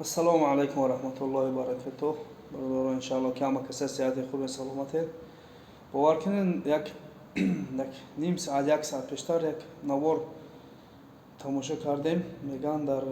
السلام علیکم و رحمت الله و برکاته. برادران ان شاء الله که همه کسی صحت خوب و سلامت. باور کنین یک نیم ساعت یک ساعت پیشتر یک نوار تماشا کردیم. میگن در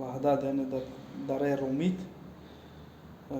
وحدت یعنی در دره رومید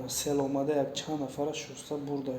سیل آمده یک چند نفر شسته برده.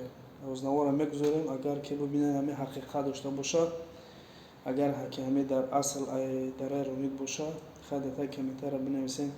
از نوار میگذاریم اگر که ببینین همین حقیقت داشته باشه، اگر که همین در اصل دره رومید باشه خودت کمیته را بنویسین.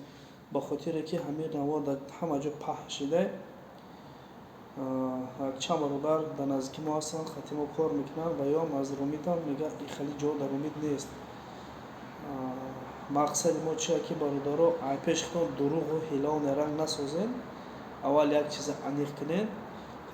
با خاطر که همین نوار در همه جا پخش شده. چند برادر در نزدیکی ما هستن، خطی ما کار میکنن و یا از رومید هم میگه این خیلی جا در رومید نیست. مقصد ما چیه که برادرها پیش خودتون دروغ و حیله و نرنگ نسازین. اول یک چیز عمیق کنین.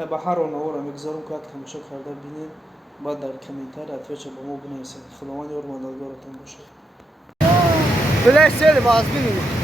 به هر نوار را میگذارم که تماشا کرده بینین، بعد در کامنتر اتویچ با ما بنویسین. خداوند یار مددگارتون باشه. بلای سیل باز بینید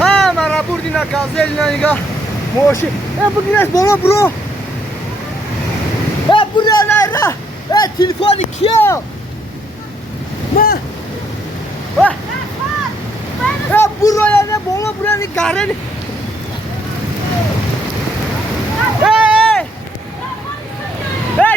همه را بردی نکازل نگاه موشی بگیرش بالا برو برو نیره تلفونی کیا ما برو یعنی بالا برو یعنی گرنی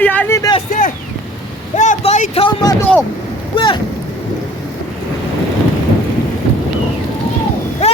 یعنی بسته بایی تا اومدم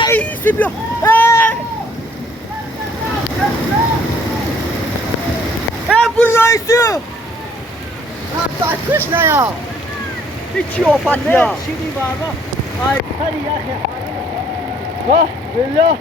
ایسی بیا برو ایسی کش نیا هیچی آفت نیا شیدی بابا آی پری یخی واه بالله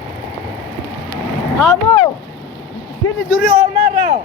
امو سیدی دوری آرمه را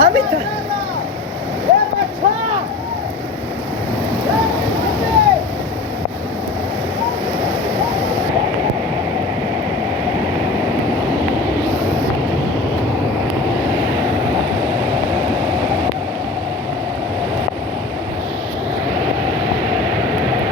همین تا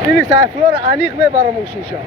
این سایفلار عمیق میبرم موشیشا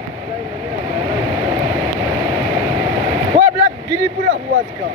و بلا گلی برا هواز که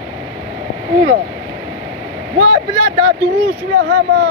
اونا و بلا در دروش اونا همه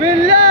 بلا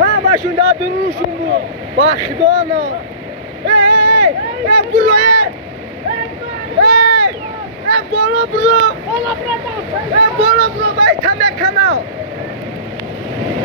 همشون در دروشون بود با خدانا برو بالا برو بالا برو باید همه کنه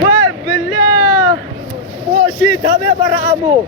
وای بالله باشی تمه برا امو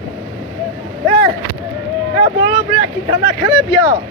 بالا برا کی تمه کنه بیا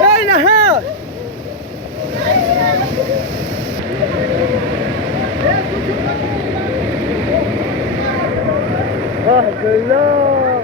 ای نه بالله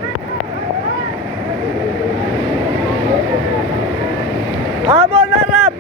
اما نرب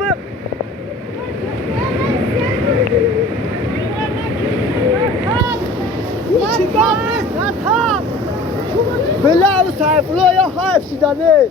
بله او سایفلا یا حیف شدنه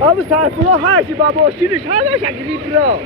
او سایفلا حیفی با ماشینش همش اگری برا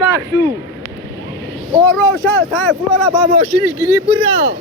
مخصوص آروشا سایفلا را با ماشینش گیری برا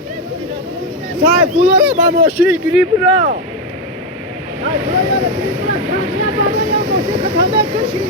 سایفلا را با ماشینش گیری برا سایفلا یا را گیری برا کارچیا بابا یا ماشین خطابه کشی